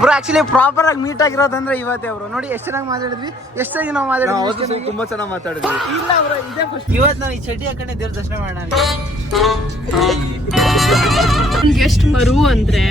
Bro actually proper ಆಗಿ meet ಆಗಿರೋದಂದ್ರೆ ಇವತ್ತೇ bro. ನೋಡಿ ಎಷ್ಟು ಚೆನ್ನಾಗಿ ಮಾತಾಡಿದ್ವಿ, ಎಷ್ಟಾಗಿ ನಾವು ಮಾತಾಡಿದ್ವಿ, ತುಂಬಾ ಚೆನ್ನಾಗಿ ಮಾತಾಡಿದ್ವಿ. ಇಲ್ಲ ಬ್ರೋ ಇದೇ ಫಸ್ಟ್. ಇವತ್ತು ನಾವು ಈ ಚಡ್ಡಿ ಹಾಕೊಂಡೆ ದೇವ್ರ ದರ್ಶನ ಮಾಡೋಣ. ನನ್ಗೆ ಎಷ್ಟು ಮರು ಅಂದ್ರೆ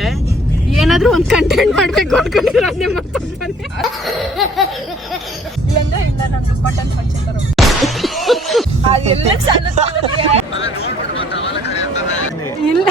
ಏನಾದ್ರೂ ಒಂದ್ ಕಂಟೆಂಟ್ ಮಾಡ್ಬೇಕು ಅನ್ಕೊಂಡಿದ್ರೆ ಅದನ್ನೇ ಮಾಡ್ತಾನೆ. ಇಲ್ಲಾಂದ್ರೆ ಇಲ್ಲ ನಮ್ದು ಬಟನ್ ಹಚ್ಚಿದ್ರು ಇಲ್ಲ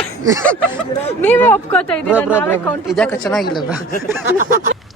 ನೀವೇ ಒಪ್ಕೋತಾ ಇದ್ದೀರಾ, ನಾವೇ ಕೌಂಟ್ ಇದಕ್ಕೆ ಚೆನ್ನಾಗಿಲ್ಲ ಬ್ರೋ.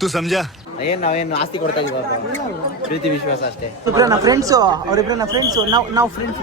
ತು ಸಮಜಾ ಏನ್ ನಾವೇನು ಆಸ್ತಿ ಕೊಡ್ತಾ ಇದೀವಿ, ಪ್ರೀತಿ ವಿಶ್ವಾಸ ಅಷ್ಟೇ. ಇಬ್ರು ನನ್ನ ಫ್ರೆಂಡ್ಸು, ಅವರಿಬ್ರು ನನ್ನ ಫ್ರೆಂಡ್ಸು, ನಾವು ಫ್ರೆಂಡ್ಸ್.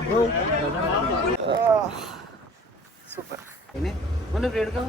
ಸೂಪರ್. ಏನೇ ಒಂದು ಬ್ರೇಡ್ ಕಾ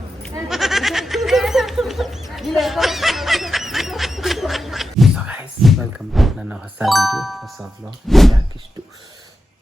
ವೆಲ್ಕಮ್ ಬ್ಯಾಕ್ ನನ್ನ ಹೊಸ ವಿಡಿಯೋ, ಹೊಸ ವ್ಲಾಗ್. ಯಾಕಿಷ್ಟು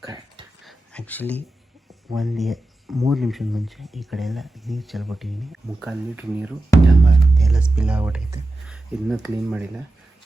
ಕರೆಕ್ಟ್ ಆ್ಯಕ್ಚುಲಿ 3 ನಿಮಿಷದ ಮುಂಚೆ ಈ ಕಡೆ ಎಲ್ಲ ನೀರು ಚೆಲ್ಬಿಟ್ಟಿದ್ದೀನಿ. 3/4 ಲೀಟ್ರ್ ನೀರು ಎಲ್ಲ ಸ್ಪಿಲ್ ಆಗ್ಬಿಟ್ಟೈತೆ. ಇದನ್ನ ಕ್ಲೀನ್ ಮಾಡಿಲ್ಲ.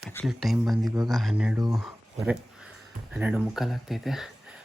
ಆ್ಯಕ್ಚುಲಿ ಟೈಮ್ ಬಂದು ಇವಾಗ 12:15 ಆಗ್ತೈತೆ.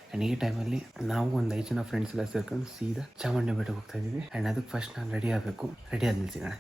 ಆ್ಯಂಡ್ ಈ ಟೈಮಲ್ಲಿ ನಾವು ಒಂದು 5 ಜನ ಫ್ರೆಂಡ್ಸ್ ಎಲ್ಲ ಸೇರ್ಕೊಂಡು ಸೀದಾ ಚಾಮುಂಡಿ ಬೆಟ್ಟಕ್ಕೆ ಹೋಗ್ತಾ ಇದ್ದೀವಿ. ಆ್ಯಂಡ್ ಅದಕ್ಕೆ ಫಸ್ಟ್ ನಾನು ರೆಡಿ ಆಗಬೇಕು. ರೆಡಿ ಆದ್ಮೇಲೆ ಸಿಗೋಣ.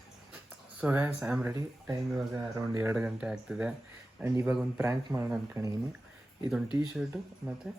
So guys I am ready. Time ಇವಾಗ ಅರೌಂಡ್ 2 ಗಂಟೆ ಆಗ್ತಿದೆ. ಆ್ಯಂಡ್ ಇವಾಗ ಒಂದು ಪ್ರ್ಯಾಂಕ್ ಮಾಡೋಣ ಅಂದ್ಕೊಂಡಿದ್ದೀನಿ. ಇದೊಂದು ಟೀ ಶರ್ಟು ಮತ್ತು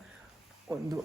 ಒಂದು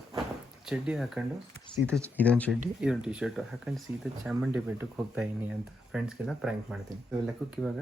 ಚಡ್ಡಿ ಹಾಕೊಂಡು ಸೀದಾ, ಇದೊಂದು ಚಡ್ಡಿ ಇದೊಂದು ಟೀ ಶರ್ಟು ಹಾಕೊಂಡು ಸೀದಾ ಚಾಮುಂಡಿ ಬೆಟ್ಟಕ್ಕೆ ಹೋಗ್ತಾ ಇದ್ದೀನಿ ಅಂತ ಫ್ರೆಂಡ್ಸ್ಗೆಲ್ಲ ಪ್ರ್ಯಾಂಕ್ ಮಾಡ್ತೀನಿ. ಲೆಕ್ಕಕ್ಕೆ ಇವಾಗ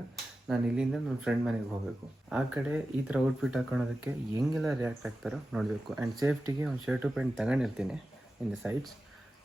ನಾನು ಇಲ್ಲಿಂದ ನನ್ನ ಫ್ರೆಂಡ್ ಮನೆಗೆ ಹೋಗಬೇಕು. ಆ ಕಡೆ ಈ ಥರ ಔಟ್ಫಿಟ್ ಹಾಕೊಳೋದಕ್ಕೆ ಹೆಂಗೆಲ್ಲ ರಿಯಾಕ್ಟ್ ಆಗ್ತಾರೋ ನೋಡಬೇಕು. ಆ್ಯಂಡ್ ಸೇಫ್ಟಿಗೆ ಒಂದು ಶರ್ಟು ಪ್ಯಾಂಟ್ ತಗೊಂಡಿರ್ತೀನಿ ಇನ್ ದ ಸೈಡ್ಸ್.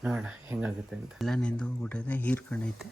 ನೋಡೋಣ ಹೆಂಗಾಗುತ್ತೆ ಅಂತ. ಎಲ್ಲ ನೆಂದು ಹೋಗ್ಬಿಟ್ಟೈತೆ, ಹೀರ್ಕೊಂಡೈತೆ.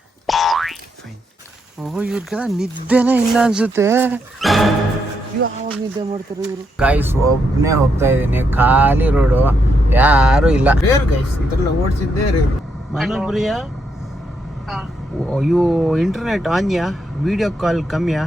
ಫೈನ್. ಓಹೋ ಇವ್ರಿಗೆಲ್ಲ ನಿದ್ದೆನೇ ಇಲ್ಲ ಅನ್ಸುತ್ತೆ. ಯಾವಾಗ ನಿದ್ದೆ ಮಾಡ್ತಾರೆ ಇವರು? ಗೈಸ್ ಒಬ್ಬನೇ ಹೋಗ್ತಾ ಇದ್ದೀನಿ, ಖಾಲಿ ರೋಡು, ಯಾರು ಇಲ್ಲ. ರೇರು ಗೈಸ್, ಇದೆಲ್ಲ ಓಡಿಸಿದ್ದೇ ರೇರು. ಮನೋಪ್ರಿಯ ಇವು ಇಂಟರ್ನೆಟ್ ಆನ್ಯಾ, ವಿಡಿಯೋ ಕಾಲ್ ಕಮ್ಮಿಯಾ?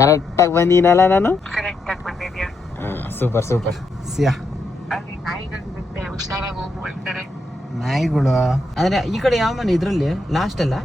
ಕರೆಕ್ಟಾಗಿ ಬಂದೀನಲ್ಲ ನಾನು? ಕರೆಕ್ಟಾಗಿ ಬಂದಿದ್ಯಾ? Super super. ಸಿಯಾ ನಾಯಿಗಳು ಅಂದ್ರೆ ಈ ಕಡೆ ಯಾವ ಮನೆ? ಇದ್ರಲ್ಲಿ ಲಾಸ್ಟ್ ಅಲ್ಲ,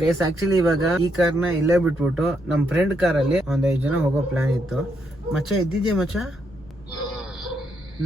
ಗೈಸ್ ಆಕ್ಚುಲಿ ಇವಾಗ ಈ ಕಾರ್ನ ಇಲ್ಲೇ ಬಿಟ್ಬಿಟ್ಟು ನಮ್ಮ ಫ್ರೆಂಡ್ ಕಾರಲ್ಲಿ ಒಂದ್ 5 ಜನ ಹೋಗೋ ಪ್ಲಾನ್ ಇತ್ತು. ಮಚ್ಚ ಇದ್ದಿದ್ಯಾ ಮಚ್ಚ?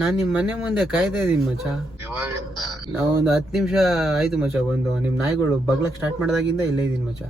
ನಾನ್ ನಿಮ್ ಮನೆ ಮುಂದೆ ಕಾಯ್ತಾ ಇದೀನಿ ಮಚ್ಚ. ನಾವು ಒಂದು 10 ನಿಮಿಷ ಆಯ್ತು ಮಚ್ಚ ಬಂದು. ನಿಮ್ ನಾಯಿಗಳು ಬಗ್ಲಕ್ ಸ್ಟಾರ್ಟ್ ಮಾಡಿದಾಗಿಂದ ಇಲ್ಲೇ ಇದೀನಿ ಮಚ್ಚ.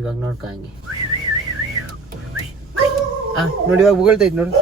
ಇವಾಗ ನೋಡ್ಕ ಹಂಗೆ ನೋಡಿ, ಇವಾಗ ಬುಗಳ್ತೈತ್ ನೋಡು.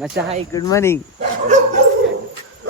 ಮಚ್ಚ ಹಾಯ್, ಗುಡ್ ಮಾರ್ನಿಂಗ್.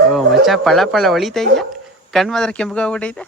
ಓ ಮಚ್ಚ ಪಳ ಹೊಳಿತಾ ಇದೆಯಾ? ಕಣ್ಣು ಮಾತ್ರ ಕೆಂಪಗಾಗ್ಬಿಟ್ಟೈತೆ.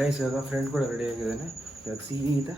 ಗೈಸ್ ಇವಾಗ ಫ್ರೆಂಡ್ ಕೂಡ ರೆಡಿ ಆಗಿದ್ದಾನೆ. ಇವಾಗ ಸೀದಾ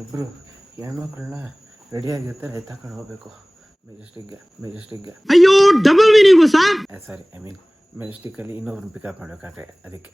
ಇಬ್ರು ಹೆಣ್ಮಕ್ಳನ್ನ ರೆಡಿ ಆಗಿರ್ತಾರೆ, ಎತ್ತಾಕೊಂಡು ಹೋಗ್ಬೇಕು ಮೆಜೆಸ್ಟಿಕ್ಗೆ. ಅಯ್ಯೋ double meaning sir. Sorry, I mean ಮೆಜೆಸ್ಟಿಕ್ಕಲ್ಲಿ ಇನ್ನೊಬ್ರನ್ನ ಪಿಕಪ್ ಮಾಡ್ಬೇಕಾದ್ರೆ ಅದಕ್ಕೆ.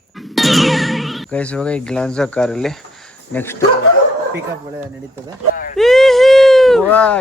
ಗೈಸ್ ಇವಾಗ ಈ ಗ್ಲಾನ್ಸಾ ಕಾರಲ್ಲಿ ನೆಕ್ಸ್ಟ್ ಪಿಕಪ್ ನಡೀತದೆ.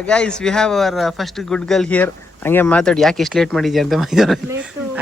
Guys we have our first good girl here. ಹಂಗೆ ಮಾತಾಡಿ, ಯಾಕೆ ಎಷ್ಟು ಲೇಟ್ ಮಾಡಿದ್ಯಾ ಅಂತ ಮಾಡಿದ್ರು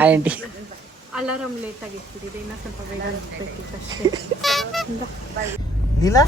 ಆಂಟಿ. ಅಲಾರಾಮ್ ಲೇಟ್ ಆಗಿ ಇಟ್ಟಿದೆ, ಇನ್ನೂ ಸ್ವಲ್ಪ ಬೇಗ ಇಲ್ಲ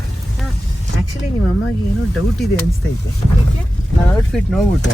ಆಕ್ಚುಲಿ ನಿಮ್ಮ ಅಮ್ಮಗೆ ಏನೋ ಡೌಟ್ ಇದೆ ಅನ್ಸ್ತೈತೆ. ನಾನು ಔಟ್ಫಿಟ್ ನೋಡ್ಬಿಟ್ಟು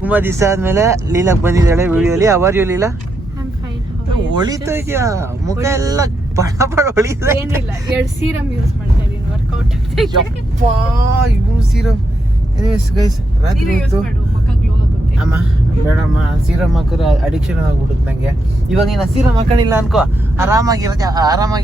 ತುಂಬಾ ದಿವಸ ಆದ್ಮೇಲೆ ಲೀಲಾಕ್ ಬಂದಿದ್ದಾಳೆ ವಿಡಿಯೋಲಿ. Are you Leela? ಹೊಳಿತಾ ಇದೆಯಾ ಮುಖ ಎಲ್ಲ ಬಡ ಹೊಳಿತಾ? ಏನಿಲ್ಲ, 2 ಸೀರಮ್ ಯೂಸ್ ಮಾಡ್ತಾ ಇದೀನಿ, ವರ್ಕೌಟ್ ಆಗ್ತೈತೆ. ಯಪ್ಪಾ ಇವ್ರು ಸೀರಮ್. ಎನಿವೇಸ್ ಗೈಸ್, ರಾತ್ರಿ ಹೊತ್ತು ಅಮ್ಮ ಬೇಡಮ್ಮ ಸೀರಮ್ ಹಾಕಿದ್ರೆ ಅಡಿಕ್ಷನ್ ಆಗ್ಬಿಡುತ್ತೆ ನಂಗೆ. ಇವಾಗ ನೀನು ಸೀರಮ್ ಹಾಕೊಂಡಿಲ್ಲ ಅನ್ಕೋ, ಆರಾಮಾಗಿ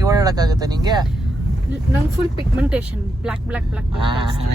ಓಡಾಡಕ್ಕಾಗತ್ತೆ ನಿಂಗೆ? ನಂಗೆ ಫುಲ್ ಪಿಗ್ಮೆಂಟೇಷನ್, ಬ್ಲಾಕ್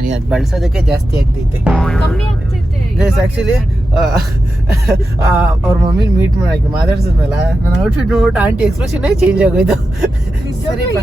ನೀನು ಅದು ಬಳಸೋದಕ್ಕೆ ಜಾಸ್ತಿ ಆಗ್ತೈತೆ, ಕಮ್ಮಿ ಆಗ್ತೈತೆ. ಗೈಸ್ ಆಕ್ಚುಲಿ ಅವ್ರ ಮಮ್ಮಿನ ಮೀಟ್ ಮಾಡಕ್ಕೆ ಮಾತಾಡ್ಸಿದ್ನಲ್ಲ, ನನ್ನ ಔಟ್ಫಿಟ್ ನೋಡ್ಬಿಟ್ಟು ಆಂಟಿ ಎಕ್ಸ್ಪ್ರೆಷನ್ ಚೇಂಜ್ ಆಗೋಯ್ತು. ಸರಿಪ್ಪ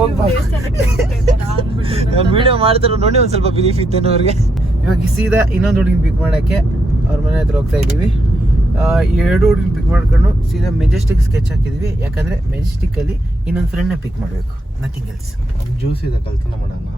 ಹೋಗ್ಬಾ, ವಿಡಿಯೋ ಮಾಡ್ತಾರೋ ನೋಡಿ ಒಂದು ಸ್ವಲ್ಪ ಬಿಲೀಫ್ ಇದ್ದೇನೆ ಅವ್ರಿಗೆ. ಇವಾಗ ಸೀದಾ ಇನ್ನೊಂದು ಹುಡುಗಿನ ಪಿಕ್ ಮಾಡೋಕ್ಕೆ ಅವ್ರ ಮನೆ ಹತ್ರ ಹೋಗ್ತಾ ಇದ್ದೀವಿ. 2 ಹುಡುಗಿನ ಪಿಕ್ ಮಾಡ್ಕೊಂಡು ಸೀದಾ ಮೆಜೆಸ್ಟಿಕ್ ಸ್ಕೆಚ್ ಹಾಕಿದ್ವಿ. ಯಾಕಂದರೆ ಮೆಜೆಸ್ಟಿಕ್ಕಲ್ಲಿ ಇನ್ನೊಂದು ಫ್ರೆಂಡ್ನ ಪಿಕ್ ಮಾಡಬೇಕು, ನಥಿಂಗ್ ಎಲ್ಸ್. ಜ್ಯೂಸ್ ಇದೆ, ಕಲ್ತನ ಮಾಡೋಣ.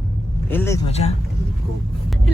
ಎಲ್ಲೈತೆ ಮಜಾ?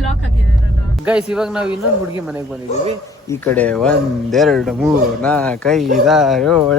ಲಾಕ್ ಆಗಿದಾರಲ್ಲ ಗೈಸ್. ಇವಾಗ ನಾವು ಇನ್ನೊಂದು ಹುಡುಗಿ ಮನೆಗೆ ಬಂದಿದ್ದೀವಿ. ಈ ಕಡೆ 1 2 3 4 5 6 7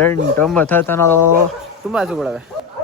8 9 10 ತುಂಬ ಹಸುಗಳವೆ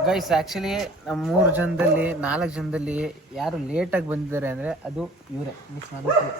ಗೈಸ್. ಆ್ಯಕ್ಚುಲಿ ನಮ್ಮ 3 ಜನದಲ್ಲಿ 4 ಜನದಲ್ಲಿ ಯಾರು ಲೇಟಾಗಿ ಬಂದಿದ್ದಾರೆ ಅಂದರೆ ಅದು ಇವರೇ, ಮಿಸ್ ಮನೋಪ್ರಿಯ.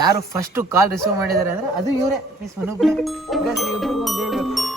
ಯಾರು ಫಸ್ಟು ಕಾಲ್ ರಿಸೀವ್ ಮಾಡಿದ್ದಾರೆ ಅಂದರೆ ಅದು ಇವರೇ, ಮಿಸ್ ಮನೋಪ್ರಿಯ. ಗೈಸ್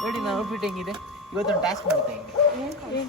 ನೋಡಿ ನಾನು ಔಟ್ಫಿಟ್ ಹೆಂಗಿದೆ. ಇವತ್ತೊಂದು ಟಾಸ್ಕ್ ಮಾಡ್ತಾ ಇದ್ದೀನಿ,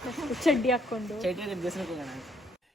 ಚಡ್ಡಿ ಹಾಕೊಂಡು ಚಡ್ಡಿ ಹೆಸರು ಹೋಗೋಣ.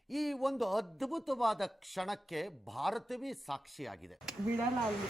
ಈ ಒಂದು ಅದ್ಭುತವಾದ ಕ್ಷಣಕ್ಕೆ ಭಾರತವೇ ಸಾಕ್ಷಿಯಾಗಿದೆ. ಬಿಡಲ್ಲ ಅಲ್ಲಿ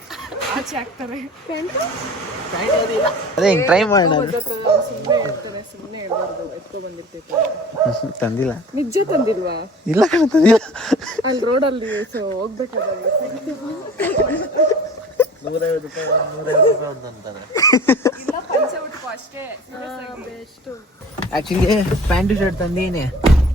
ಆಚೆ ಹಾಕ್ತಾರೆ ಅದೇ ಹಿಂಗೆ ಟ್ರೈ ಮಾಡೋಣ. ಸುಮ್ಮನೆ ಹೇಳ್ತಾರೆ, ಸುಮ್ಮನೆ ಹೇಳ್ಬಾರ್ದು. ಎತ್ಕೊ ಬಂದಿರ್ತೈತೆ. ತಂದಿಲ್ಲ. ನಿಜ ತಂದಿಲ್ವಾ? ಇಲ್ಲ ಕಣ ತಂದಿಲ್ಲ. ಅಲ್ಲಿ ರೋಡಲ್ಲಿ ಹೋಗ್ಬೇಕಾದಾಗ ಇಲ್ಲ ಪಂಚೆ ಉಟ್ಕೋ ಅಷ್ಟೇ. ಬೆಸ್ಟ್. ಆಕ್ಚುಲಿ ಪ್ಯಾಂಟ್ ಶರ್ಟ್ ತಂದೀನಿ,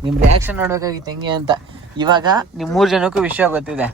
ನಿಮ್ ರಿಯಾಕ್ಷನ್ ನೋಡ್ಬೇಕಾಗಿತ್ತು ಹೆಂಗೆ ಅಂತ. ಇವಾಗ ನಿಮ್ 3 ಜನಕ್ಕೂ ವಿಷಯ ಗೊತ್ತಿದೆ.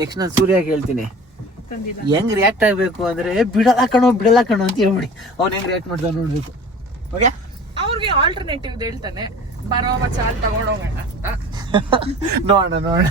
ನೆಕ್ಸ್ಟ್ ನಾನು ಸೂರ್ಯ ಹೇಳ್ತೀನಿ, ಹೆಂಗ್ ರಿಯಾಕ್ಟ್ ಆಗ್ಬೇಕು ಅಂದ್ರೆ ಬಿಡಲ್ಲ ಕಣೋ ಅಂತ ಹೇಳ್ಬಿಡಿ. ಅವ್ನು ಹೆಂಗ್ ರಿಯಾಕ್ಟ್ ಮಾಡ್ತಾನೆ ನೋಡ್ಬೇಕು. ಓಕೆ, ಅವ್ರಿಗೆ ಆಲ್ಟರ್ನೇಟಿವ್ ಹೇಳ್ತಾನೆ, ಬರೋ ಚಾಲ್ ತಗೊಂಡೋಗೋಣ ಅಂತ. ನೋಡೋಣ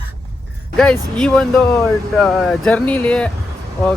ಗೈಸ್. ಈ ಒಂದು ಜರ್ನಿಲಿ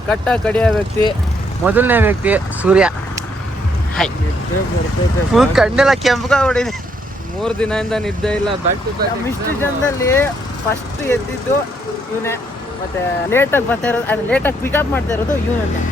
ಕಟ್ಟ ಕಡಿಯ ವ್ಯಕ್ತಿ, ಮೊದಲನೇ ವ್ಯಕ್ತಿ ಸೂರ್ಯ. ಫುಲ್ ಕಣ್ಣೆಲ್ಲ ಕೆಂಪಗಾಗ್ಬಿಟ್ಟಿದೆ. 3 ದಿನದಿಂದ ನಿದ್ದೆ ಇಲ್ಲ. ಬ್ಯಾಕ್ ಟು ಬ್ಯಾಕ್ ಇಷ್ಟು ಜನದಲ್ಲಿ ಫಸ್ಟ್ ಎದ್ದಿದ್ದು ಇವನೇ, ಮತ್ತೆ ಲೇಟಾಗಿ ಬರ್ತಾ ಇರೋದು, ಅದು ಲೇಟಾಗಿ ಪಿಕಪ್ ಮಾಡ್ತಾ ಇರೋದು ಇವನನ್ನೇ.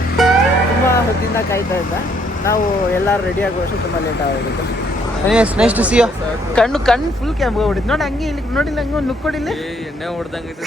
ತುಂಬ ಹೊತ್ತಿಂದ ಕಾಯ್ತಾ ಇದ್ದ. ನಾವು ಎಲ್ಲರೂ ರೆಡಿ ಆಗುವಷ್ಟು ತುಂಬ ಲೇಟ್ ಆಗೋಗಿತ್ತು. Nice to see you. ಕಣ್ಣು ಫುಲ್ ಕೆಂಪಗಾಗ್ಬಿಟ್ಟಿತ್ತು ನೋಡಿ. ಹಂಗೆ ಇಲ್ಲಿ ನೋಡಿಲ್ಲ, ಹಂಗೆ ಒಂದು ನುಕ್ಕೊಡಿಲ್ಲ. ಎಣ್ಣೆ ಹೊಡ್ದಂಗಿದೆ.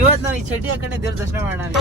ಇವತ್ತು ನಾವು ಈ ಚಡ್ಡಿ ಹಾಕೊಂಡೆ ದೇವ್ರ ದರ್ಶನ ಮಾಡೋಣ.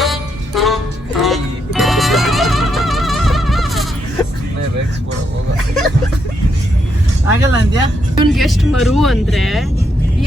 ಆಗಲ್ಲ ಅಂದ್ಯಾ? ಇವ್ನಿಗೆ ಎಷ್ಟು ಮರು ಅಂದ್ರೆ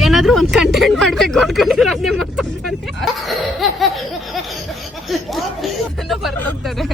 ಏನಾದ್ರೂ ಒಂದ್ ಕಂಟೆಂಟ್ ಮಾಡ್ಬೇಕು ಅನ್ಕೊಂಡಿರೋದೇ ಮರ್ತೋಗ್ತಾನೆ. ಬರ್ತೋಗ್ತಾನೆ.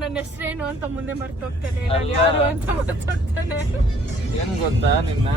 ನನ್ನ ಹೆಸರೇನು ಅಂತ ಮುಂದೆ ಮರ್ತೋಗ್ತಾನೆ, ನಾನು ಯಾರು ಅಂತ ಮರ್ತೋಗ್ತಾನೆ. ಏನ್ ಗೊತ್ತಾ, ನಿನ್ನ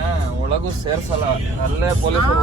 ಒಳಗೂ ಸೇರ್ಸಲ್ಲ, ಅಲ್ಲೇ ಪೊಲೀಸರು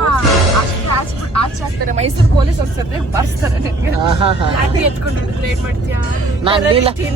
ಆಚೆ ಹಾಕ್ತಾರೆ. ಮೈಸೂರು ಪೊಲೀಸ್ ಹೋಗ್ತಾರೆ, ಬರ್ಸ್ತಾರೆ. ನಿನ್ಗೆ ಎತ್ಕೊಂಡು ಲೇಟ್ ಮಾಡ್ತೀಯಾ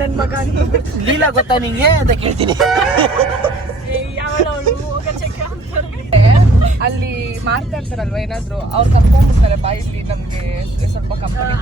ನನ್ ಮಗ ಲೀಲಾ ಗೊತ್ತಾ ನಿಂಗೆ ಅಂತ ಕೇಳ್ತೀನಿ. ಅಲ್ಲಿ ಮಾರ್ತಾ ಇರ್ತಾರಲ್ವಾ ಏನಾದ್ರು, ಅವ್ರು ಕರ್ಕೊಂಡ್ಬಿಡ್ತಾರೆ ಬಾಯಿಲಿ. ನಮ್ಗೆ ಸ್ವಲ್ಪ ಕಂಪನಿ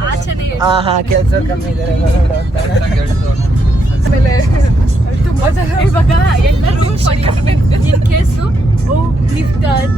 ಕೆಲಸ ಕಮ್ಮಿ ಇದಾರೆ ಆಮೇಲೆ ತುಂಬಾ ಜನ ಇವಾಗ ಎಲ್ಲರೂ ನಿನ್ ಕೇಸು ನೀವ್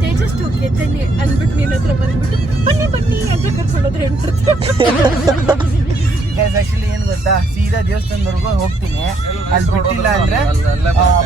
ತೇಜಸ್ ತನ್ನಿ ಅಂದ್ಬಿಟ್ಟು ನಿನ್ನ ಹತ್ರ ಬಂದ್ಬಿಟ್ಟು ಬನ್ನಿ ಅಂತ ಕರ್ಕೊಂಡೋದ್ರೆ ಆಕ್ಚುಲಿ ಏನ್ ಗೊತ್ತಾ, ಸೀದಾ ದೇವಸ್ಥಾನದವರೆಗೂ ಹೋಗ್ತೀನಿ. ಅಲ್ಲಿ ಬಿಟ್ಟಿಲ್ಲ ಅಂದ್ರೆ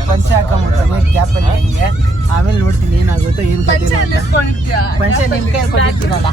ಪಂಚೆ ಹಾಕೊಂಡ್ಬಿಡ್ತಾನೆ ಗ್ಯಾಪ್ ಅಲ್ಲಿ ಹೆಂಗೆ. ಆಮೇಲೆ ನೋಡ್ತೀನಿ ಏನಾಗುತ್ತೋ ಏನ್ ಗೊತ್ತಿಲ್ಲ. ಪಂಚೆ ನಿಮ್ ಕೈ ಕೊಟ್ಟಿರ್ತೀನಲ್ಲ.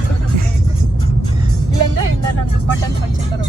ಇಲ್ಲಿಂದ ನಂದು ಬಟನ್ ಪಂಚೆ ತರೋ,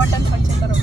ಬಟನ್ ಪಂಚೆ ತರೋ.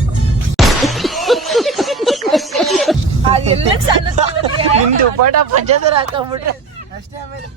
ನಿಮ್ದು ಪಟ ಪಂಚೆ ಹಾಕೊಂಡ್ಬಿಟ್ರೆ ಅಷ್ಟೇ. ಆಮೇಲೆ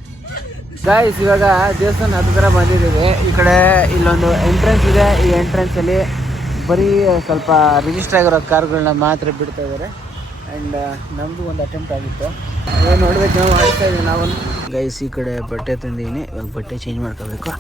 ಗಾಯ್ಸ್ ಇವಾಗ ದೇವಸ್ಥಾನ ಹತ್ರ ಬಂದಿದ್ದೀವಿ. ಈ ಕಡೆ ಇಲ್ಲೊಂದು ಎಂಟ್ರೆನ್ಸ್ ಇದೆ. ಈ ಎಂಟ್ರೆನ್ಸ್ ಅಲ್ಲಿ ಬರೀ ಸ್ವಲ್ಪ ರಿಜಿಸ್ಟರ್ ಆಗಿರೋ ಕಾರ್ಗಳನ್ನ ಮಾತ್ರ ಬಿಡ್ತಾ ಇದ್ದಾರೆ. ಆ್ಯಂಡ್ ನಮ್ಮದು ಒಂದು ಅಟೆಂಪ್ಟ್ ಆಗಿತ್ತು, ನೋಡ್ಬೇಕು ನಾವು ಮಾಡ್ತಾ ಇದ್ದೀವಿ ನಾವು. ಗೈಸ್ ಈ ಕಡೆ ಬಟ್ಟೆ ತಂದಿದ್ದೀನಿ, ಇವಾಗ ಬಟ್ಟೆ ಚೇಂಜ್ ಮಾಡ್ಕೋಬೇಕು.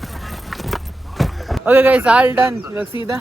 Okay guys, all done. ಇವಾಗ ಸೀದಾ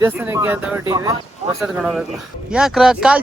ದೇವಸ್ಥಾನಕ್ಕೆ ಅಂತ ಹೊರಟಿದ್ವಿ. ಬಸ್ ಹತ್ಕೊಂಡು ಹೋಗ್ಬೇಕು. ಯಾಕ್ರ ಕಾಲು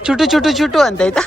ಚುಟು ಅಂತ ಆಯ್ತಾ?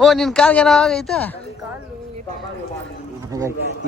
ಓ ನಿನ್ನ ಕಾಲ್ಗೆ ಏನೋ ಆಗೈತಾ?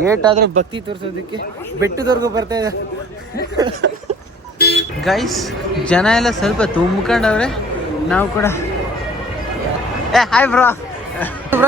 ಏಟಾದ್ರೂ ಭಕ್ತಿ ತೋರಿಸೋದಕ್ಕೆ ಬೆಟ್ಟದವರೆಗೂ ಬರ್ತಾ ಇದೆ. ಗೈಸ್ ಜನ ಎಲ್ಲ ಸ್ವಲ್ಪ ತುಂಬ್ಕೊಂಡವ್ರೆ. ನಾವು ಕೂಡ ಹಾಯ್ ಬ್ರೋ.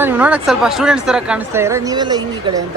ನೀವು ನೋಡಕ್ ಸ್ವಲ್ಪ ಸ್ಟೂಡೆಂಟ್ಸ್ ತರ ಕಾಣಿಸ್ತಾ ಇರೋ, ನೀವೆಲ್ಲ ಹಿಂಗಿ ಕಡೆ ಅಂತ.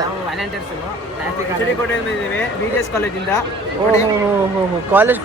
ಕಾಲೇಜ್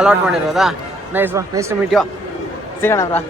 ಅಲಾಟ್ ಮಾಡಿರೋದಾ? Nice to meet you. ಸಿಗೋಣ ಬ್ರಾ.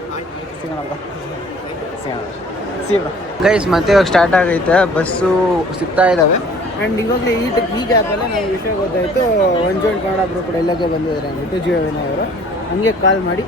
C bro. ಗೈಸ್ ಮತ್ತೆ ಇವಾಗ ಸ್ಟಾರ್ಟ್ ಆಗೈತೆ, ಬಸ್ಸು ಸಿಗ್ತಾ ಇದ್ದಾವೆ. ಆ್ಯಂಡ್ ಇವಾಗಲೇ ಈ ಗ್ಯಾಪಲ್ಲ ನಾವು ವಿಷಯ ಗೊತ್ತಾಯಿತು, ಒಂಜೋಳ್ ಕನ್ನಡ ಬ್ರೋ ಕೂಡ ಎಲ್ಲಕ್ಕೆ ಬಂದಿದ್ದಾರೆ ಅಂದ್ಬಿಟ್ಟು ಜೀವನ ಅವರು. ಹಂಗೆ ಕಾಲ್ ಮಾಡಿ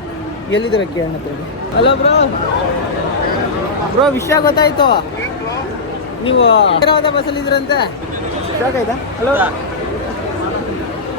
ಎಲ್ಲಿದ್ದಾರೆ ಕೇಳೋಣ ಹತ್ರ. ಹಲೋ ಬ್ರೋ ವಿಷಯ ಗೊತ್ತಾಯ್ತು, ನೀವು ಹೈದರಾಬಾದ ಬಸ್ಸಲ್ಲಿ ಇದ್ರಂತೆ. ಸಾಕಾಯ್ತಾ?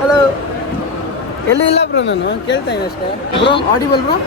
ಹಲೋ ಎಲ್ಲೂ ಇಲ್ಲ ಬ್ರೋ, ನಾನು ಕೇಳ್ತಾ ಇದ್ದೀನಿ ಅಷ್ಟೇ. Bro audible bro?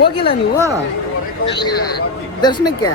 ಹೋಗಿಲ್ಲ ನೀವು ದರ್ಶನಕ್ಕೆ?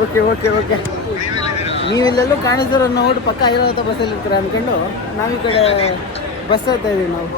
ಓಕೆ ನೀವಿಲ್ಲೆಲ್ಲೂ ಕಾಣಿಸಿದ್ರು ನೋಡಿ ಪಕ್ಕ ಐರಾವತ ಬಸ್ಸಲ್ಲಿ ಇರ್ತೀರ ಅಂದ್ಕೊಂಡು ನಾವು ಈ ಕಡೆ ಬಸ್ ಹತ್ತಾ ಇದೀವಿ ನಾವು.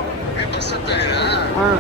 ಹಾಂ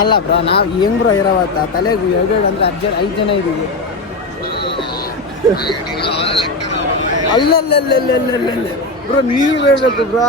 ಅಲ್ಲ ಬ್ರೋ, ನಾವು ಹೆಂಗ್ ಬ್ರೋ ಐರಾವತ ತಲೆಗೆ 2 ಅಂದ್ರೆ 5 ಜನ ಇದ್ದೀವಿ. ಅಲ್ಲಲ್ಲ ಬ್ರೋ, ನೀವು ಹೇಳ್ಬೇಕು ಬ್ರೋ.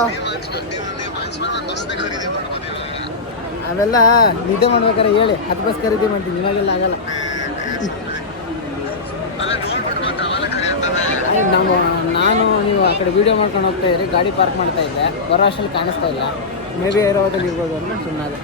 ಅವೆಲ್ಲ ನಿದ್ದೆ ಮಾಡ್ಬೇಕಾರೆ ಹೇಳಿ, 10 ಬಸ್ ಖರೀದಿ ಮಾಡ್ತೀನಿ, ಇವಾಗೆಲ್ಲ ಆಗಲ್ಲ. ನಾನು ನೀವು ಆ ಕಡೆ ವೀಡಿಯೋ ಮಾಡ್ಕೊಂಡು ಹೋಗ್ತಾ ಇದ್ರಿ, ಗಾಡಿ ಪಾರ್ಕ್ ಮಾಡ್ತಾ ಇದ್ದೆ, ಬರೋ ಅಷ್ಟರಲ್ಲಿ ಕಾಣಿಸ್ತಾ ಇಲ್ಲ. ಮೇ ಬಿ ಐರಾವತಲ್ಲಿ ಇರ್ಬೋದು ಅಂತ ಸುಮ್ಮನೆ.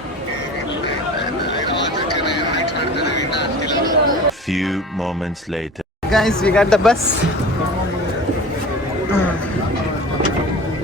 Few moments later. Guys, we got the bus.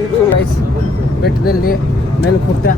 ಇದು ಗೈಸ್ ಬೆಟ್ಟದಲ್ಲಿ ಮೇಲಕ್ಕೆ ಹೋಗ್ತಾ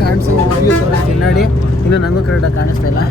ಕಾಣಿಸೋ ವ್ಯೂ ತೋರಿಸ್ತೀನಿ ನೋಡಿ. ಇನ್ನು ನನಗೂ ಕರೆಕ್ಟಾಗಿ ಕಾಣಿಸ್ತಾ ಇಲ್ಲ,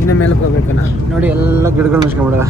ಇನ್ನು ಮೇಲಕ್ಕೆ ಹೋಗ್ಬೇಕಣ್ಣ. ನೋಡಿ ಎಲ್ಲ ಗಿಡಗಳು ಮುಚ್ಕೊಂಡ್ಬಿಡೋದ.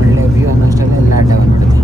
ಒಳ್ಳೆ ವ್ಯೂ ಅನ್ನೋಷ್ಟೆಲ್ಲ ಲ್ಯಾಂಡ್ ಆಗ ನೋಡಿದ್ವಿ.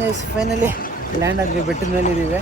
ಗೈಸ್ ಫೈನಲಿ ಲ್ಯಾಂಡ್ ಆದ್ವಿ, ಬೆಟ್ಟದ ಮೇಲೆ ಇದ್ದೀವಿ.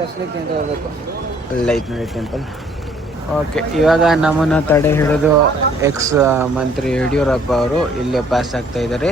ದರ್ಶನಕ್ಕೆ ಅಂತ ಹೋಗ್ಬೇಕು. ಒಳ್ಳೆ ಐತೆ ನೋಡಿ ಟೆಂಪಲ್. ಓಕೆ, ಇವಾಗ ನಮ್ಮನ್ನು ತಡೆ ಹಿಡಿದು ಎಕ್ಸ್ ಮಂತ್ರಿ ಯಡಿಯೂರಪ್ಪ ಅವರು ಇಲ್ಲೇ ಪಾಸ್ ಆಗ್ತಾ ಇದ್ದಾರೆ.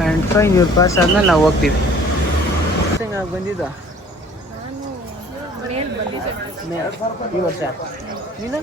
ಆ್ಯಂಡ್ ಫೈನ್, ಇವ್ರು ಪಾಸ್ ಆದ್ಮೇಲೆ ನಾವು ಹೋಗ್ತೀವಿ. ಬಂದಿದ್ದ ಈ ವರ್ಷ ನೀನು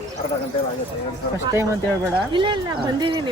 ಫಸ್ಟ್ ಟೈಮ್ ಅಂತ ಹೇಳ್ಬೇಡ. ಇಲ್ಲ ಬಂದಿದ್ದೀನಿ.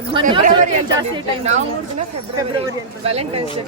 ಜಾಸ್ತಿ ಟೈಮ್ ನಾವು 3 ದಿನ ಫೆಬ್ರವರಿ ಅಂತ ವ್ಯಾಲೆಂಟೈನ್ಸ್ ಡೇ.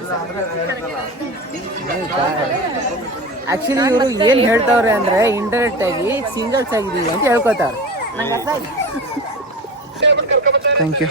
ಆ್ಯಕ್ಚುಲಿ ಇವರು ಏನು ಹೇಳ್ತಾವ್ರೆ ಅಂದರೆ ಇಂಡೈರೆಕ್ಟ್ ಆಗಿ ಸಿಂಗಲ್ಸ್ ಆಗಿದ್ದೀವಿ ಅಂತ ಹೇಳ್ಕೊತಾರೆ. Thank you.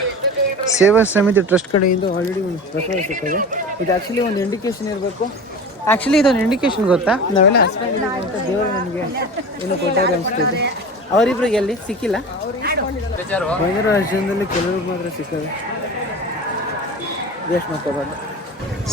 ಸೇವಾ ಸಮಿತಿ ಟ್ರಸ್ಟ್ ಕಡೆಯಿಂದ ಆಲ್ರೆಡಿ ಒಂದು ಪ್ರಸಾದ ಸಿಗ್ತದೆ. ಇದು ಆ್ಯಕ್ಚುಲಿ ಒಂದು ಇಂಡಿಕೇಶನ್ ಇರಬೇಕು. ಆ್ಯಕ್ಚುಲಿ ಇದೊಂದು ಇಂಡಿಕೇಶನ್ ಗೊತ್ತಾ, ನಾವೆಲ್ಲ ಹಸ್ಕೊಂಡಿದ್ದೀವಿ ಅಂತ ದೇವರು ನಮಗೆ ಏನೋ ಕೊಟ್ಟಾಗ ಅನಿಸ್ತೈತೆ. ಅವರಿಬ್ರಿಗೆ ಎಲ್ಲಿ ಸಿಕ್ಕಿಲ್ಲ, ಬಂದಿರೋ ಜನದಲ್ಲಿ ಕೆಲವ್ರಿಗೆ ಮಾತ್ರ ಸಿಕ್ಕದೆ. ವೇಸ್ಟ್ ಮಾಡ್ಕೋಬಾರ್ದು.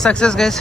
Success guys,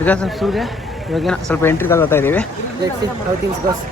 because of Surya ಇವಾಗೇನೋ ಸ್ವಲ್ಪ ಎಂಟ್ರಿ ಆಗೋಗ್ತಾ ಇದ್ದೀವಿ. Let's see how things goes.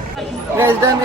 Guys done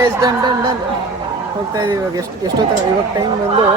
ಹೋಗ್ತಾ ಇದ್ದೀವಿ. ಇವಾಗ ಎಷ್ಟೊತ್ತ ಇವಾಗ ಟೈಮ್ ಬಂದು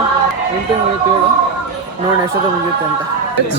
8:37. ನೋಡೋಣ ಎಷ್ಟೊತ್ತ ಮುಗಿಯುತ್ತೆ ಅಂತ.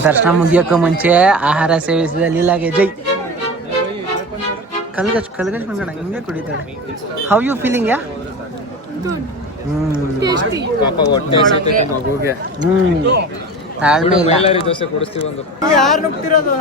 ದರ್ಶನ ಮುಗಿಯೋಕ್ಕೂ ಮುಂಚೆ ಆಹಾರ ಸೇವಿಸಿದ ಲೀಲಾಗೆ ಜೈ. ಕಲ್ಗಚ್ ಬಂದಣ ಹಿಂಗೆ ಕುಡಿತಾಳೆ. How you feeling? ಯಾ ತಾಳ್ಮೆ ಇಲ್ಲ. ದೋಸೆ ಕೊಡಿಸ್ತೀವಿ ಒಂದು. ಯಾರು ನುಗ್ತಿರೋದು?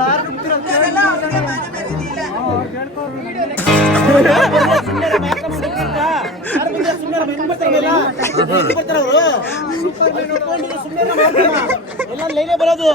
ಬರೋದು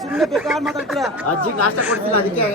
ಸುಮ್ಮನೆ ಬೇಕಾದ್ರೆ ಮಾತಾಡ್ತೀರಾ. ಅಜ್ಜಿಗೆ ನಾಷ್ಟ ಕೊಡ್ತಿಲ್ಲ, ಅದಕ್ಕೆ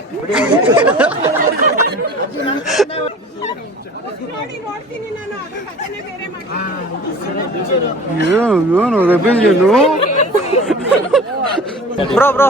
ಬ್ರೋ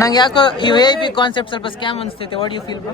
ನಂಗೆ ಯಾಕೋ ಈ VIP ಕಾನ್ಸೆಪ್ಟ್ ಸ್ವಲ್ಪ ಸ್ಕ್ಯಾಮ್ ಅನಿಸ್ತೈತೆ. What you feel bro?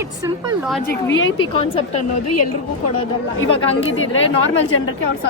It's simple logic. VIP concept ಅನ್ನೋದು ಎಲ್ರಿಗೂ ಕೊಡೋದಲ್ಲ. ಇವಾಗ ಹಂಗಿದ್ದಿದ್ರೆ ನಾರ್ಮಲ್ ಜನರಿಗೆ ಅವ್ರು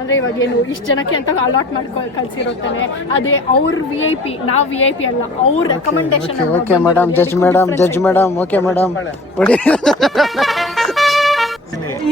ಅಂದ್ರೆ ಇವಾಗ ಏನು ಇಷ್ಟು ಜನಕ್ಕೆ ಅಂತ ಅಲಾಟ್ ಮಾಡ್ಕೊಂಡು ಕಳ್ಸಿರುತ್ತಾನೆ. ಅದೇ ಅವ್ರ VIP, ನಾವು VIP ಅಲ್ಲ, ಅವ್ರ recommendation. Okay madam, judge madam. Okay madam,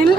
ಇಲ್ಲ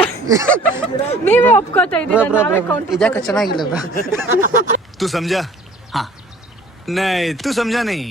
ನೀವೇ ಒಪ್ಕೋತಾ ಇದ್ದೀರಾ. ಇದ್ಯಾಕೆ ಚೆನ್ನಾಗಿಲ್ಲ ಬ್ರೋ? तू समझा? हाँ. नहीं, तू समझा नहीं.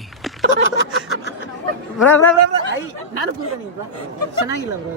ನಾನು ಕೂತ್ಕೊಂಡು ಚೆನ್ನಾಗಿಲ್ಲ ಬ್ರೋ.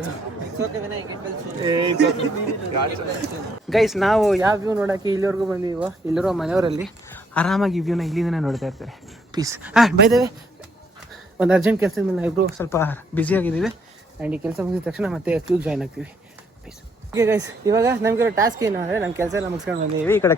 ಗೈಸ್ ನಾವು ಯಾವ ವ್ಯೂ ನೋಡೋಕ್ಕೆ ಇಲ್ಲಿವರೆಗೂ ಬಂದಿವೋ, ಇಲ್ಲಿರೋ ಮನೆಯವರಲ್ಲಿ ಆರಾಮಾಗಿ ವ್ಯೂನ ಇಲ್ಲಿಂದನೇ ನೋಡ್ತಾ ಇರ್ತಾರೆ. ಪೀಸ್. ಬೈ ದ ವೇ, ಒಂದು ಅರ್ಜೆಂಟ್ ಕೆಲಸದ ಮೇಲೆ ಇಬ್ಬರು ಸ್ವಲ್ಪ ಬ್ಯುಸಿ ಆಗಿದ್ದೀವಿ. ಆ್ಯಂಡ್ ಈ ಕೆಲಸ ಮುಗಿದ ತಕ್ಷಣ ಮತ್ತೆ ಕ್ಯೂ ಜಾಯ್ನ್ ಆಗ್ತೀವಿ. ಪೀಸ್. ಓಕೆ ಗೈಸ್, ಇವಾಗ ನಮಗಿರೋ ಟಾಸ್ಕ್ ಏನು ಅಂದರೆ, ನಮ್ಮ ಕೆಲಸ ಎಲ್ಲ ಮುಗಿಸ್ಕೊಂಡು ಬಂದಿದ್ದೀವಿ. ಈ ಕಡೆ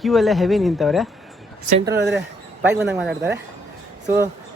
ಕ್ಯೂ ಎಲ್ಲ ಹೆವಿ ನಿಂತವ್ರೆ. ಸೆಂಟ್ರಲ್ ಹೋದರೆ ಬೈಕ್ ಬಂದಾಗ ಮಾತಾಡ್ತಾರೆ. ಸೊ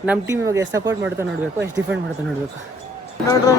ನಮ್ಮ ಟೀಮ್ ಇವಾಗ ಎಷ್ಟು ಸಪೋರ್ಟ್ ಮಾಡ್ತಾ ನೋಡಬೇಕು, ಎಷ್ಟು ಡಿಫೆಂಡ್ ಮಾಡ್ತಾ ನೋಡಬೇಕು.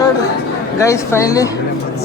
ನೋಡ್ರಿ ಗೈಸ್, ಫೈನಲಿ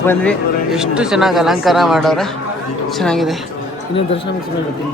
ಬಂದ್ವಿ. ಎಷ್ಟು ಚೆನ್ನಾಗಿ ಅಲಂಕಾರ ಮಾಡೋರೆ, ಚೆನ್ನಾಗಿದೆ. ಇನ್ನೂ ದರ್ಶನ ಮುಗಿಸ್ಕೊಂಡು ಬರ್ತೀನಿ.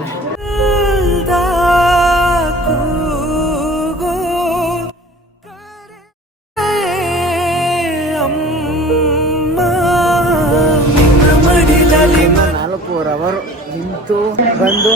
ನಾಲ್ಕೂವರೆ ಅವರು ನಿಂತು ಬಂದು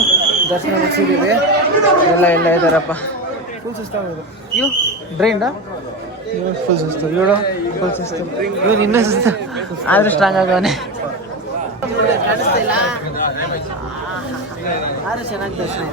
ದರ್ಶನ ಮುಗಿಸಿದ್ದೀವಿ. ಎಲ್ಲ ಇದ್ದಾರಪ್ಪ. ಫುಲ್ ಸುಸ್ತಾಗೋದು. ಇವು ಡ್ರೈಂಡ, ಇವ್ರು ಫುಲ್ ಸುಸ್ತು, ಇವಳು ಫುಲ್ ಸುಸ್ತು, ಇವ್ರು ಇನ್ನೂ ಸುಸ್ತು, ಆದರೂ ಸ್ಟ್ರಾಂಗ್ ಆಗವನೆ. ಕಾಣಿಸ್ತಿಲ್ಲ ಆದರೂ ಚೆನ್ನಾಗಿ ದರ್ಶನ.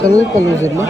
ಸ್ವಲ್ಪ ಲೂಸ್ ಇಲ್ಲ.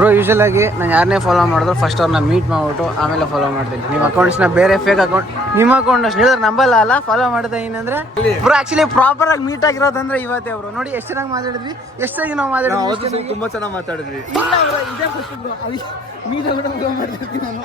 ಬ್ರೋ ಯೂಶಲ್ ಆಗಿ ನಾನು ಯಾರನ್ನೇ ಫಾಲೋ ಮಾಡಿದ್ರು ಫಸ್ಟ್ ಅವ್ರನ್ನ ಮೀಟ್ ಮಾಡ್ಬಿಟ್ಟು ಆಮೇಲೆ ಫಾಲೋ ಮಾಡ್ತೀನಿ. ನಿಮ್ಮ ಅಕೌಂಟ್ಸ್ನ ಬೇರೆ ಫೇಕ್ ಅಕೌಂಟ್ ನಿಮ್ಮ ಅಕೌಂಟ್ ಅಷ್ಟು ಹೇಳಿದ್ರೆ ನಂಬಲ್ಲ ಅಲ್ಲ ಫಾಲೋ ಮಾಡ್ದೆ ಏನಂದ್ರೆ ಬ್ರೋ ಆಕ್ಚುಲಿ ಪ್ರಾಪರ್ ಆಗಿ ಮೀಟ್ ಆಗಿರೋದಂದ್ರೆ ಇವತ್ತೇ ಬ್ರೋ. ನೋಡಿ ಎಷ್ಟು ಚೆನ್ನಾಗಿ ಮಾತಾಡಿದ್ವಿ, ಎಷ್ಟಾಗಿ ನಾವು ಮಾತಾಡಿದ್ವಿ, ತುಂಬಾ ಚೆನ್ನಾಗಿ ಮಾತಾಡಿದ್ವಿ. ಇಲ್ಲ ಬ್ರೋ ಇದೇ ಫಸ್ಟ್ ಬ್ರೋ ಅದಕ್ಕೆ ಮೀಟ್ ಆಗ್ಬಿಟ್ಟು ಫಾಲೋ ಮಾಡ್ತಿರ್ತೀನಿ ನಾನು.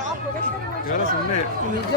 ನಿಜ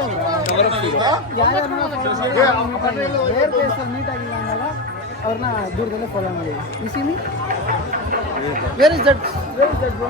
ಮೀಟ್ ಆಗಿಲ್ಲ ಅಂದಾಗ ಅವ್ರನ್ನ ದೂರದಲ್ಲೇ ಫಾಲೋ ಮಾಡಿದ್ವಿ. Where is that bro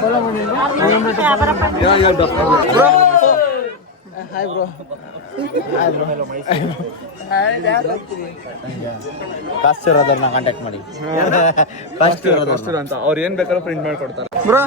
follow ಮಾಡಿದ್ರು. Hi bro. ಕಾಸ್ಟಿರೋದನ್ನ ಕಾಂಟ್ಯಾಕ್ಟ್ ಮಾಡಿ. ಅಂತ ಅವ್ರು ಏನ್ ಬೇಕಾದ್ರೂ ಪ್ರಿಂಟ್ ಮಾಡ್ಕೊಡ್ತಾರೆ. ಬ್ರೋ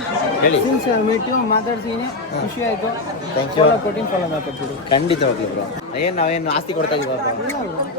ಹೇಳಿ. ಸಿನ್ಸ್ ಮೀಟ್ ಮಾತಾಡ್ತೀನಿ, ಖುಷಿ ಆಯ್ತು. Thank you. ಕೊಟ್ಟಿನ ಫಾಲೋ ಮಾಡ್ಕೊಡ್ತೀವಿ. ಖಂಡಿತವಾಗ್ಲಿ ಬ್ರೋ. ನಾವೇನು ಆಸ್ತಿ ಕೊಡ್ತಾ ಇದೀವ ಬ್ರೋ,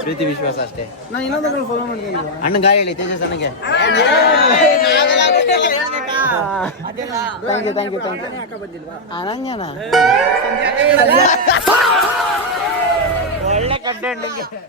ಪ್ರೀತಿ ವಿಶ್ವಾಸ ಅಷ್ಟೇ. ನಾನು ಇನ್ನೊಂದು ಫಾಲೋ ಮಾಡ್ತೀನಿ. ಅಣ್ಣಗ ಹೇಳಿ ತೇಜಸ್ ಅಣ್ಣಗೆ. ಥ್ಯಾಂಕ್ ಯು ಅನಂಜನ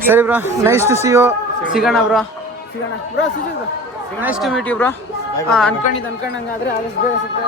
ಸರಿ bro, nice to see you. ಸಿಗೋಣ ಬ್ರೋ, ಸಿಗೋಣ bro, nice to meet you bro. ಅನ್ಕೊಂಡಂಗಾದ್ರೆ ಆದಷ್ಟು ಬೇಗ ಸಿಗ್ತಾ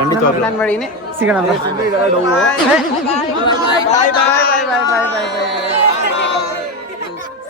ಇರ್ತೀವಿ. ಪ್ಲಾನ್ ಮಾಡಿನಿ, ಸಿಗೋಣ ಬ್ರೋ.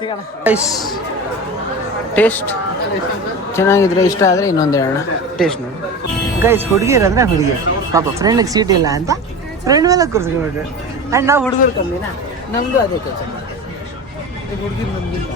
ಸಿಗೋಣ. ಟೇಸ್ಟ್ ಚೆನ್ನಾಗಿದ್ರೆ ಇಷ್ಟ ಆದರೆ ಇನ್ನೊಂದು ಹೇಳೋಣ. ಟೇಸ್ಟ್ ನೋಡಿ ಗೈಸ್. ಹುಡುಗಿರಂದ್ರೆ ಹುಡುಗಿಯರು ಪಾಪ ಫ್ರೆಂಡ್ಗೆ ಸೀಟ್ ಇಲ್ಲ ಅಂತ ಫ್ರೆಂಡ್ ಮೇಲೆ ಕೂರಿಸ್ಕೊಂಡ್ಬಿಟ್ರೆ. ಆ್ಯಂಡ್ ನಾವು ಹುಡುಗರು ಕಮ್ಮಿನಾ, ನಮ್ಮದು ಅದೇ ಕೆಲಸ ಹುಡುಗಿರು ನಮ್ಗಿಲ್ಲ.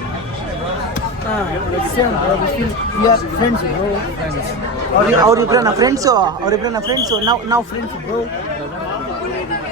ಫ್ರೆಂಡ್ಸ್ ಅವ್ರಿಬ್ರನ್ನ ಫ್ರೆಂಡ್ಸು ನಾವು ಫ್ರೆಂಡ್ಸ್ ಬ್ರೋ.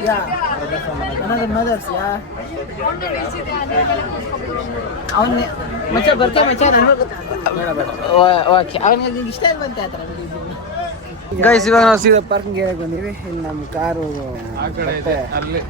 ಯಾ ಮದರ್ಸ್ ಯಾ ಅವನ್ನೇ ಮಚ್ಚ ಬರ್ತಾ ಮಚ್ಚ ಓಕೆ ಅವನಿಗೆ ಇಷ್ಟ ಇಲ್ಲ ಬಂತೆ ಆ ಥರ. ಗೈಸ್ ಇವಾಗ ನಾವು ಸೀದಾ ಪಾರ್ಕಿಂಗ್ ಏರಿಯಾಗೆ ಬಂದೀವಿ. ಇಲ್ಲಿ ನಮ್ಮ ಕಾರು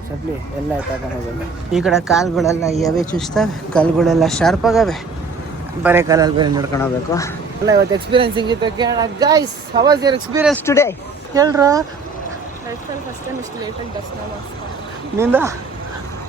ಸಪ್ಲಿ ಎಲ್ಲ ತಗೊಂಡು ಹೋಗೋದು. ಈ ಕಡೆ ಕಾಲುಗಳೆಲ್ಲ ಯಾವೇ ಚುಚ್ತವೆ, ಕಾಲುಗಳೆಲ್ಲ ಶಾರ್ಪ್ ಆಗವೆ. ಬರೀ ಕಾಲಲ್ಲಿ ಬೇರೆ ನಡ್ಕೊಂಡು ಹೋಗ್ಬೇಕು. ಅಲ್ಲ ಇವತ್ತು ಎಕ್ಸ್ಪೀರಿಯನ್ಸ್ ಹಿಂಗಿತ್ತು ಕೇಳೋಣ. Guys how was your experience today? ಹೇಳ್ರ ಫಸ್ಟ್ ಟೈಮ್ ಇಷ್ಟು ಲೇಟಾಗಿ ದರ್ಶನ ಮಾಡಿಸ್ಕೊಂಡು ನಿಂದ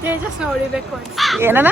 ತೇಜಸ್ನ ಹೊಡಿಬೇಕು ಅಂತ ಏನನ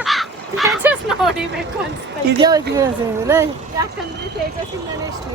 ತೇಜಸ್ನ ಹೊಡಿಬೇಕು ಅನ್ಸ್ತಾ ಇದ್ಯಾವ ಎಕ್ಸ್ಪೀರಿಯನ್ಸ್ ಏನಿಲ್ಲ. ಯಾಕಂದ್ರೆ ತೇಜಸ್ಸಿಂದಾನೇ ಇಷ್ಟು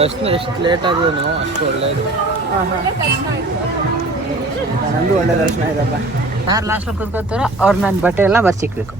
ದರ್ಶನ ಎಷ್ಟು ಲೇಟ್ ಆಗಿದೆ ನಾವು ಅಷ್ಟು ಒಳ್ಳೇದು. ನಂದು ಒಳ್ಳೆ ದರ್ಶನ ಆಯ್ತಪ್ಪ. ಯಾರು ಲಾಸ್ಟಲ್ಲಿ ಕೂತ್ಕೊತಾರೋ ಅವ್ರು ನನ್ನ ಬಟ್ಟೆ ಎಲ್ಲ ಬರ್ಸಿಕ್ಬೇಕು.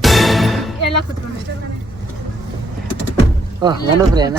ಎಲ್ಲ ಕುತ್ಕೊಂಡು ಓಹ್ ಮನೋಬ್ರೇನ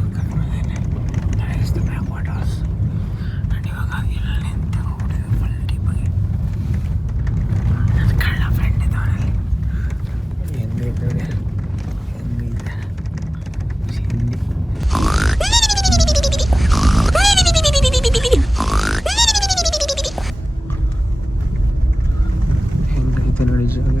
ನೋಡಿ ಜಾಗ.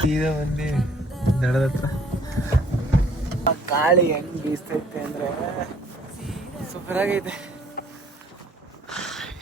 ಸೀದಾ ಬಂದು ದಡದತ್ರ ಗಾಳಿ ಹೆಂಗ್ ಬೀಸ್ತೈತೆ ಅಂದ್ರೆ ಸೂಪರ್ ಆಗೈತೆ.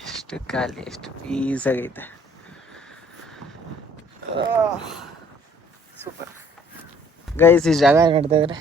ಎಷ್ಟು ಖಾಲಿ, ಎಷ್ಟು ಪೀಸ್ ಆಗೈತೆ. Super guys. ಈ ಜಾಗ ನೋಡ್ತಾ ಇದ್ರೆ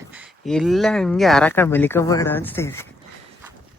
ಇಲ್ಲ ಹಂಗೆ ಹರಾಕೊಂಡು ಮಲಿಕೊಂಬೇಡ ಅನಿಸ್ತಾ ಇದೆ.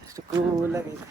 ಅಷ್ಟು ಕೂಲಾಗೈತೆ.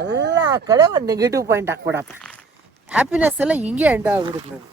ಎಲ್ಲ ಕಡೆ ಒಂದು ನೆಗೆಟಿವ್ ಪಾಯಿಂಟ್ ಹಾಕ್ಬಿಡಪ್ಪ. ಹ್ಯಾಪಿನೆಸ್ ಎಲ್ಲ ಹಿಂಗೆ ಎಂಡ್ ಆಗ್ಬಿಡುತ್ತೆ ನಾನು.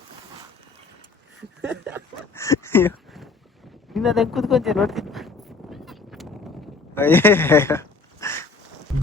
ಇನ್ನು ಅದಂಗೆ ಕೂತ್ಕೊಂತೀನಿ ನೋಡ್ತೀನಿ.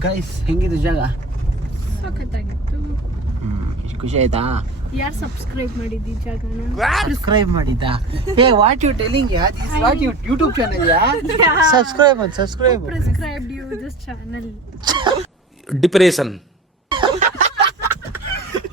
ಗೈಸ್ ಹೆಂಗಿದು ಜಾಗ? ಸಖತ್ತಾಗಿತ್ತು. ಖುಷಿ ಆಯ್ತಾ? ಯಾರು ಸಬ್ಸ್ಕ್ರೈಬ್ ಮಾಡಿದ್ದಿ ಜಾಗನ? ಸಬ್ಸ್ಕ್ರೈಬ್ ಮಾಡಿದ್ದ? Hey what you telling yeah? This what you YouTube channel yeah? Subscribe ಅಂತ subscribe. Who prescribed you this channel? Depression.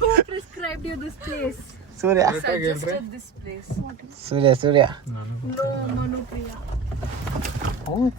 Who prescribed you this place? Surya Suggested this place. Surya No, Manupriya.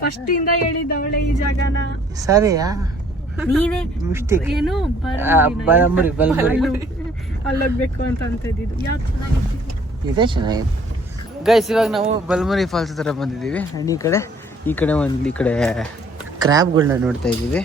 First ಇಂದ ಹೇಳಿದವಳೆ ಈ ಜಾಗನ. ಸರಿಯಾ? ನೀನೇ ಮಿಸ್ಟೇಕ್. ಏನು ಬಲಮುರಿ ಅಲ್ಲೋಗ್ಬೇಕು ಅಂತ ಇದ್ದಿದ್ದು. ಯಾವ್ದು ಚೆನ್ನಾಗಿತ್ತು? ಇದೇ ಚೆನ್ನಾಗಿದೆ. ಗೈಸ್ ಇವಾಗ ನಾವು ಬಲ್ಮುರಿ ಫಾಲ್ಸ್ ಹತ್ರ ಬಂದಿದ್ದೀವಿ ಆ್ಯಂಡ್ ಈ ಕಡೆ ಕ್ರ್ಯಾಬ್ಗಳನ್ನ ನೋಡ್ತಾ ಇದ್ದೀವಿ.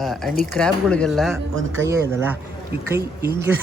ಆ್ಯಂಡ್ ಈ ಕ್ರ್ಯಾಬ್ಗಳಿಗೆಲ್ಲ ಒಂದು ಕೈ ಇದಲ್ಲ, ಈ ಕೈ ಹಿಂಗೆ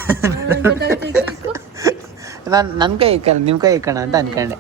ನಾನು ನನ್ನ ಕೈ ಇಕ್ಕಣ ನಿಮ್ಮ ಕೈ ಇಕ್ಕಣ ಅಂತ ಅನ್ಕೊಂಡೆ.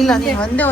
ಇಲ್ಲ ನೀನು ಒಂದೇ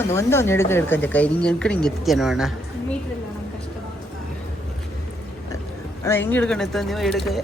ಒಂದು ಹಿಡ್ಕೊಂಡೆ ಕೈ ಹಿಂಗೆ ಹಿಡ್ಕೊಂಡು ಹಿಂಗೆ ಎತ್ತೀಯ ನೋಡೋಣ ಅಣ್ಣ. ಹಿಂಗೆ ಹಿಡ್ಕೊಂಡು ಎತ್ತ ನೀವು ಹಿಡ್ಕೈ.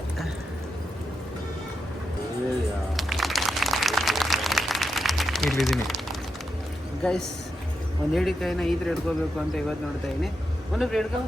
ಇಲ್ಲಿದ್ದೀನಿ ಗೈಸ್ ಒಂದು ಹಿಡಿಕಾಯಿನ ಈ ಥರ ಹಿಡ್ಕೋಬೇಕು ಅಂತ ಇವತ್ತು ನೋಡ್ತಾ ಇದ್ದೀನಿ. ಒಂದು ಹಿಡ್ಕೊ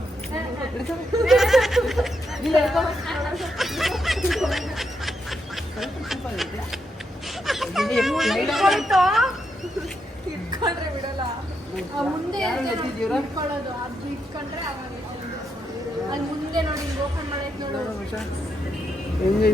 ಹೆಂಗೆ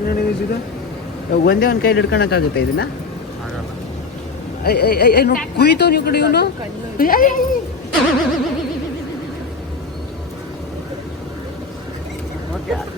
ಇದು ಒಂದೇ ಒಂದು ಕೈಲಿ ಹಿಡ್ಕೊಳಕ್ಕಾಗುತ್ತೆ ಇದನ್ನ? ಕುಯ್ತವ್ ನೀವು ಕಡೆ ಇವನು.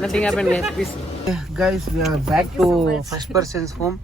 Nothing happened guys. Please. Guys, we are back to first person's home.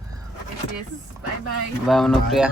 Yes, bye bye. Bye Anupriya.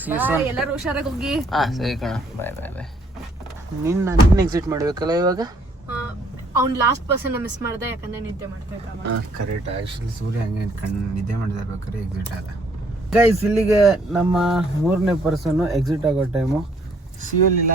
See you soon. ಎಲ್ಲರೂ ಹುಷಾರಾಗಿ ಹೋಗಿ. ಸರಿ ಕಣ. Bye. ನಿನ್ನ ಎಕ್ಸಿಟ್ ಮಾಡ್ಬೇಕಲ್ಲ ಇವಾಗ? ಅವ್ನು ಲಾಸ್ಟ್ ಪರ್ಸನ್ ಮಿಸ್ ಮಾಡ್ದೆ ಯಾಕಂದ್ರೆ ನಿದ್ದೆ ಮಾಡ್ತಾ ಇದ್ದ. ಕರೆಕ್ಟ್. ಆಕ್ಚುಲಿ ಸೂರ್ಯ ಹಂಗೆ ನಿದ್ದೆ ಮಾಡಿರ್ಬೇಕಾದ್ರೆ ಎಕ್ಸಿಟ್ ಆದ. ಗೈಸ್ ಇಲ್ಲಿಗೆ ನಮ್ಮ 3ನೇ ಪರ್ಸನ್ನು ಎಕ್ಸಿಟ್ ಆಗೋ ಟೈಮು. ಸಿಯಲಿಲ್ಲ.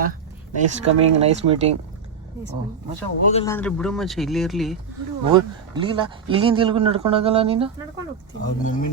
Nice coming, nice meeting. ಮಚ್ಚ ಹೋಗಿಲ್ಲ ಅಂದ್ರೆ ಬಿಡು ಮಚ್ಚ, ಇಲ್ಲೇ ಇರಲಿ. ಇಲ್ಲಿಲ್ಲ, ಇಲ್ಲಿಂದ ಎಲ್ಗೂ ನಡ್ಕೊಂಡು ಹೋಗಲ್ಲ ನೀನು? ನಡ್ಕೊಂಡು ಹೋಗ್ತೀನಿ.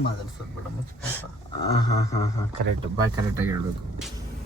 ಹಾಂ ಕರೆಕ್ಟ್. ಬಾಯ್ ಕರೆಕ್ಟಾಗಿ ಹೇಳ್ಬೇಕು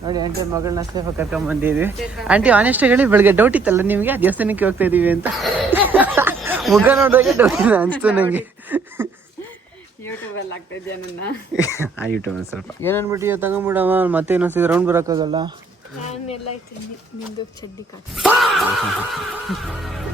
ನೋಡಿ. ಆಂಟಿ ಮಗಳನ್ನ ಸೇಫ್ ಕರ್ಕೊಂಡ್ ಬಂದಿದ್ವಿ. ಆಂಟಿ ಆನೆಸ್ಟ್ ಹೇಳಿ, ಬೆಳಗ್ಗೆ ಡೌಟ್ ಇತ್ತಲ್ಲ ನಿಮಗೆ ದೇವಸ್ಥಾನಕ್ಕೆ ಹೋಗ್ತಾ ಇದೀವಿ ಅಂತ? ಮುಖ ನೋಡುವಾಗ ಡೌಟ್ ಅನಿಸ್ತು ನನಗೆ. ಯೂಟ್ಯೂಬಲ್ಲಿ ಆಗ್ತಾ ಇದೆಯಾ ನನ್ನ? ಯೂಟ್ಯೂಬ್ ಸ್ವಲ್ಪ ಏನನ್ಬಿಟ್ಟು ತಗೊಂಡ್ಬಿಡವ, ಮತ್ತೆ ಇನ್ನೊಂದ್ಸತಿ ರೌಂಡ್ ಬರೋಕ್ಕಾಗಲ್ಲ. ನಾನೆಲ್ಲ ಇದ್ದೀನಿ ನಿಂದು ಚಡ್ಡಿ ಕಾಟ.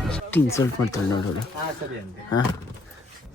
ಎಷ್ಟು ಇನ್ಸಲ್ಟ್ ಮಾಡ್ತಾಳೆ ನೋಡೋದು. ಹಾಂ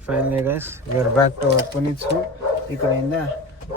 finally guys we are back to Puneeth show. ಈ ಕಡೆಯಿಂದ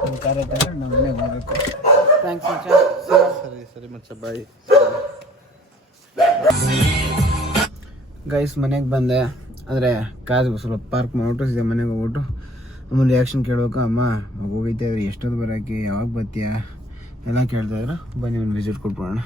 ಒಂದು ಕಾರ ತಗೊಂಡು ನಮ್ಮ ಮನೆಗೆ ಹೋಗಬೇಕು. ಥ್ಯಾಂಕ್ಸ್ ಮಚ್ಚ. ಸರಿ ಮಚ್ಚ, ಬಾಯ್. ಗೈಸ್ ಮನೆಗೆ ಬಂದೆ. ಅಂದರೆ ಕಾರ್ ಸ್ವಲ್ಪ ಪಾರ್ಕ್ ಮಾಡ್ಬಿಟ್ಟು ಸೀದಾ ಮನೆಗೆ ಹೋಗ್ಬಿಟ್ಟು ಆಮೇಲೆ ರಿಯಾಕ್ಷನ್ ಕೇಳಬೇಕು. ಅಮ್ಮ ಹೋಗೈತೆ ಆದರೆ ಎಷ್ಟೊತ್ತು ಬರೋಕ್ಕೆ, ಯಾವಾಗ ಬರ್ತೀಯಾ ಎಲ್ಲ ಕೇಳ್ತಾಯಿದ್ರು. ಬನ್ನಿ ಒಂದು ವಿಸಿಟ್ ಕೊಟ್ಬಿಡೋಣ.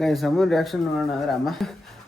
ಗೈಸ್ ಅಮ್ಮನ ರಿಯಾಕ್ಷನ್ ನೋಡೋಣ. ಆದರೆ ಅಮ್ಮ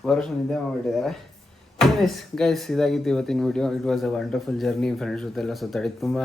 ವರ್ಷ ನಿದ್ದೆ ಮಾಡಿಬಿಟ್ಟಿದ್ದಾರೆ. ಗೈಸ್ ಇದಾಗಿತ್ತು ಇವತ್ತಿನ video. It was a wonderful journey. Friends ಜೊತೆಲ್ಲ ಸುತ್ತಾಡಿದ್ದು ತುಂಬ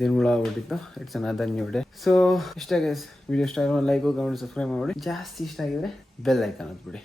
ದಿನಗಳಾಗ್ಬಿಟ್ಟಿತ್ತು. It's another new day. So ಇಷ್ಟ ಗೈಸ್, ವಿಡಿಯೋ ಇಷ್ಟ ಆಗಿ ಲೈಕು ಕಮೆಂಟ್ ಸಬ್ಸ್ಕ್ರೈಬ್ ಮಾಡಿ. ಜಾಸ್ತಿ ಇಷ್ಟ ಆಗಿದ್ರೆ ಬೆಲ್ ಐಕಾನ್ ಅಂದ್ಬಿಡಿ.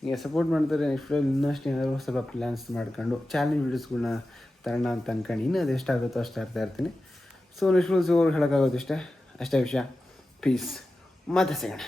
ಹಿಂಗೆ ಸಪೋರ್ಟ್ ಮಾಡ್ತಾರೆ. ನೆಕ್ಸ್ಟ್ ಇನ್ನಷ್ಟು ಏನಾದರೂ ಸ್ವಲ್ಪ ಪ್ಲ್ಯಾನ್ಸ್ ಮಾಡ್ಕೊಂಡು ಚಾಲೆಂಜ್ ವೀಡಿಯೋಸ್ಗಳನ್ನ ತರೋಣ ಅಂತ ಅನ್ಕೊಂಡು ಇನ್ನೂ ಅದು ಎಷ್ಟಾಗುತ್ತೋ ಅಷ್ಟು ಆಡ್ತಾ ಇರ್ತೀನಿ. ಸೊ ನೆಕ್ಸ್ಟ್ ಅವ್ರಿಗೆ ಹೇಳೋಕ್ಕಾಗೋದು ಅಷ್ಟೇ ವಿಷಯ. ಪೀಸ್. ಮತ್ತೆ ಸಿಗೋಣ.